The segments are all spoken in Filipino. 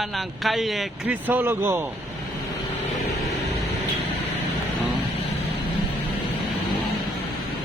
naman ang Calle Crisologo.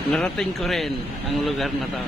Narating ko rin ang lugar na to.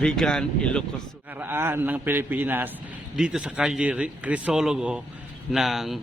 Vegan Ilocos, karaan ng Pilipinas dito sa Calle Crisologo ng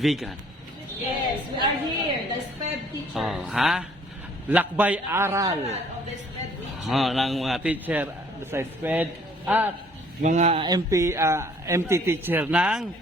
vegan. Yes, we are here, the SPED teachers. Oh, ha? Lakbay aral. Of the SPED teachers. Oh, ng mga teacher sa SPED at mga MT teacher ng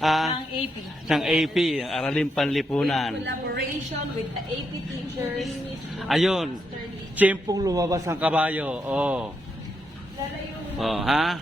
Ang AP. ng AP, Araling Panlipunan. Collaboration with the AP teachers. Ayun, tiyempong lumabas ang kabayo. Oh. Oh, ha?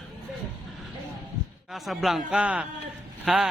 Casablanca. Ha?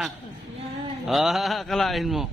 Oh, akalain mo.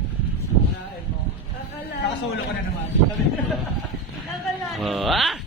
Nakasolo ka na naman. Oh, ha?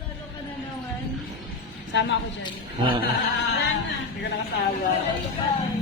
Sama ako dyan. Hindi ka nakasawa.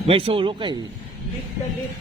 May solo ka eh. Lit ka lit.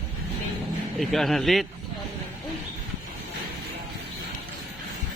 Ikaw na lit.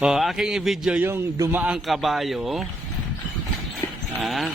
Oh, aking i-video yung dumaang kabayo. Ha?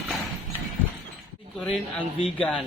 Ko rin ang vegan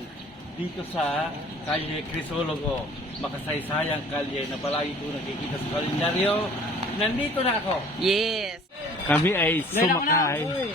dito sa Calle Crisologo. Makasaysayang kalye na palagi ko nakikita sa kalendaryo. Nandito na ako. Yes. Kami ay sumakay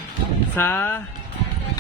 sa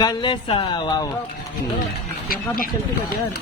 Calesa. Wow. Yung ka mag-selfie ka dyan.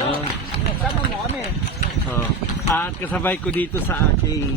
Oh. Sama mo kami. Oh. At kasabay ko dito sa aking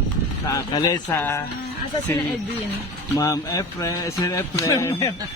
Calesa Asa sila Edwin? Ma'am Efren, Sir Efren,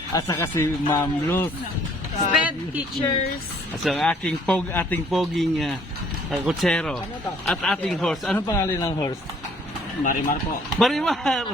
at saka si Ma'am Luz. SPED teachers. At ang ating poging kutsero. At ating horse. Anong pangalan ng horse? Marimar po. Marimar!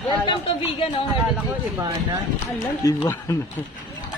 Welcome to Vegan, oh. Akala ko Ivana. Alam. Ivan.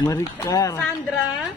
Maricar. Sandra,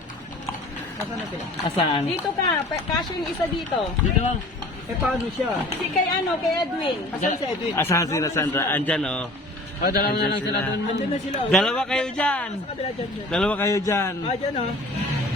Nasaan natin? Asaan? dito ka. Kasya yung isa dito. Dito lang. Eh paano siya? Si kay Edwin. Asan si Edwin? Asaan sila Sandra? Andyan oh. Dalawa na lang sila doon. Andun na sila. Dalawa kayo dyan. Sa kabila dyan. Dalawa kayo dyan. Dyan oh.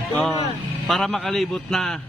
Oh, para makalibot na.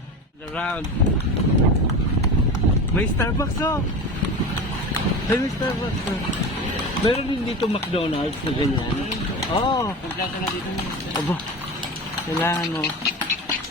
Around. May Starbucks oh. Ay, may Starbucks oh. Meron din dito McDonald's na ganyan. Oh. Pagkaka na dito. Aba. Kailangan mo.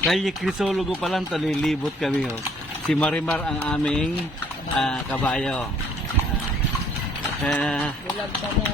Calle Crisologo pa lang, talilibot kami oh. Si Marimar ang aming kabayo. Bulag ka mo.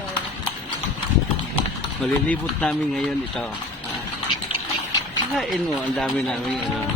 Malilibot namin ngayon ito. Kain mo, ang dami namin ano.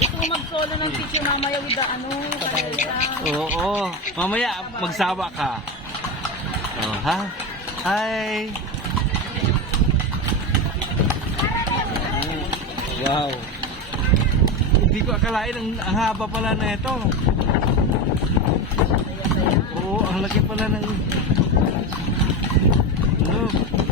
Ito mag-solo ng picture mamaya with the kanila. Oo, mamaya magsawa ka. Oh, ha? Hi! Wow! Hindi ko akalain ang haba pala na ito. Oo, ang laki pala ng...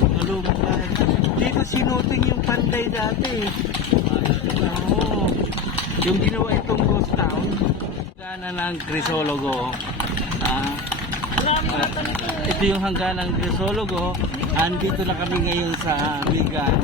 Ano ba? Dito sinuting yung Panday dati. Oo. Yung ginawa itong ghost town. Gana ng Crisologo. Ito yung hanggan ng Crisologo. Andito na kami ngayon sa Vegan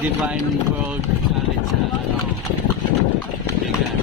Divine World College. Vegan.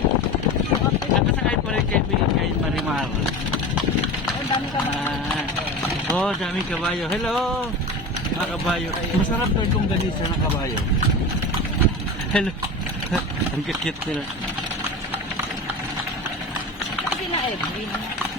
Nakasakay pa rin kay Marimar. Oh, dami kabayo. Hello! Mga kabayo. Masarap daw itong ganisa ng kabayo. Hello. Ang kakit nila. Sila Edwin.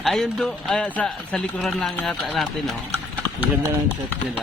Ayun do, sa likuran lang yata natin, oh. Ang ganda ng set nila.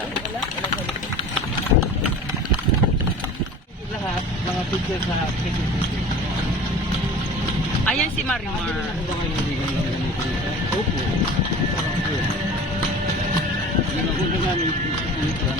Lahat, mga teachers lahat. Ayan si Marimar. Opo.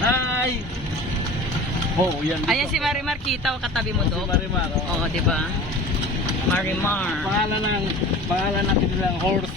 Hi! Oh, yan. Ayan si Marimar, kita o katabi mo Si to? Marimar, oh. Oo, di ba? Marimar. Pangalan natin nilang horse,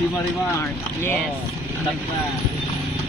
si Marimar. Yes. Oh, na.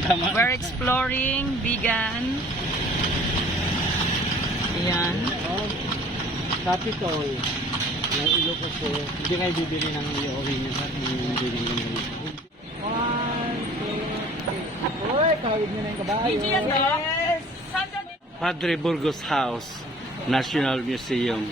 Tama. We're exploring vegan. Ayan. Oh, Capitol. Ng Ilocos ko. Hindi kayo bibili ng orange at hindi ng ganito. 1, 2, 3. Uy, kawid nyo na yung kabayo. Video yan, no? Padre Burgos House, National Museum.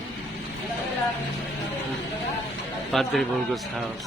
Padre Burgos House.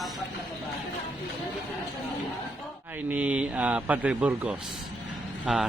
Ay ni Padre Burgos.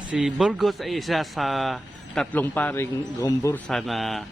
Si Burgos ay isa sa tatlong paring gombursa na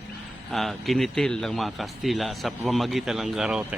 kinitil ng mga Kastila sa pamamagitan ng garote.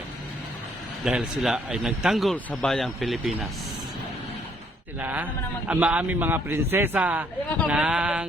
Dahil sila ay nagtanggol sa bayang Pilipinas. Sila ang maaming mga prinsesa ng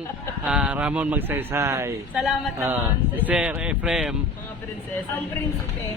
Ramon Magsaysay. Salamat naman sa Sir Efrem. mga prinsesa. Ang prinsipe.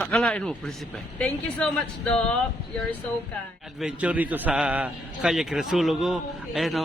Akalain mo, prinsipe. Thank you so much, Doc. You're so kind. Adventure dito sa Calle Crisologo. Ayun o,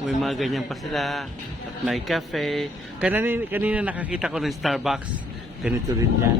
may mga ganyan pa sila. At may cafe. Kanina nakakita ko ng Starbucks. Ganito rin yan.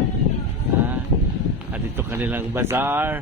At ito kanilang bazaar.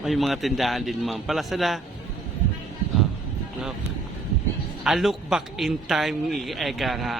May mga tindahan din naman pala sila. Look. A look back in time, eka nga.